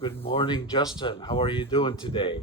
Good morning, Justin. How are you doing today?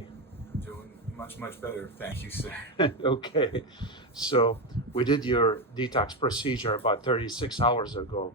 Doing much better. Thank you, sir. Okay. So, we did your detox procedure about 36 hours ago.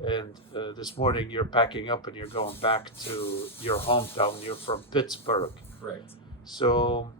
Mhm. And this morning you're packing up and you're going back to your hometown. You're from Pittsburgh. Correct. So,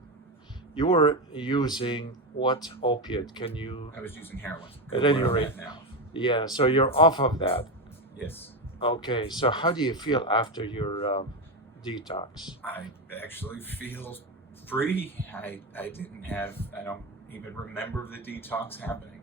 you were using what opiate? Can you, I was using heroin. at Good any word on rate, that now. yeah, so you're off of that. Yes. Okay. So, how do you feel after your detox? I actually feel free. I don't even remember the detox happening.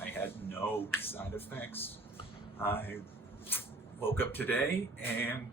I had no side effects. I woke up today and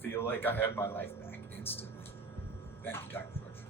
feel like I have my life back instantly. Thank you, Dr. George.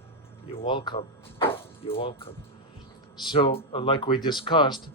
You're welcome. You're welcome. So, like we discussed,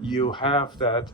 you have that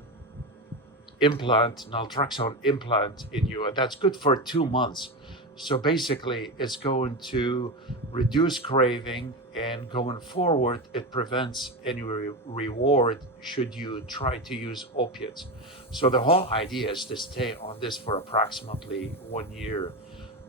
implant, naltrexone implant in you, and that's good for 2 months. So basically, it's going to reduce craving, and going forward, it prevents any reward should you try to use opiates. So the whole idea is to stay on this for approximately 1 year,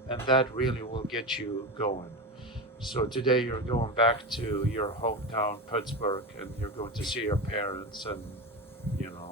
and that really will get you going. So today you're going back to your hometown, Pittsburgh, and you're going to see your parents and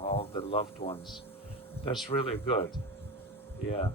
all the loved ones. That's really good. Yeah,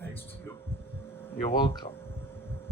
Thanks to you. you're welcome.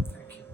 Thank you.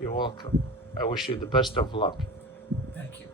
You're welcome. I wish you the best of luck. Thank you.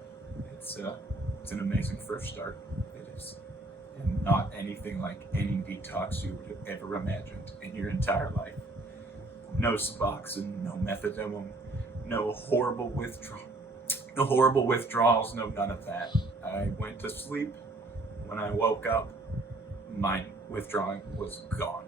It's an amazing first start. It is, and not anything like any detox you would have ever imagined in your entire life. No Suboxone, no methadone, no horrible withdrawals, no none of that. I went to sleep. When I woke up, my withdrawing was gone,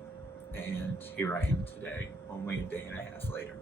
and here I am today, only a day and a half later,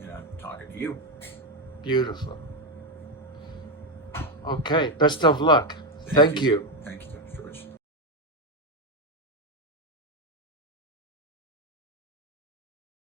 and I'm talking to you. Beautiful. Okay, best of luck. Thank you.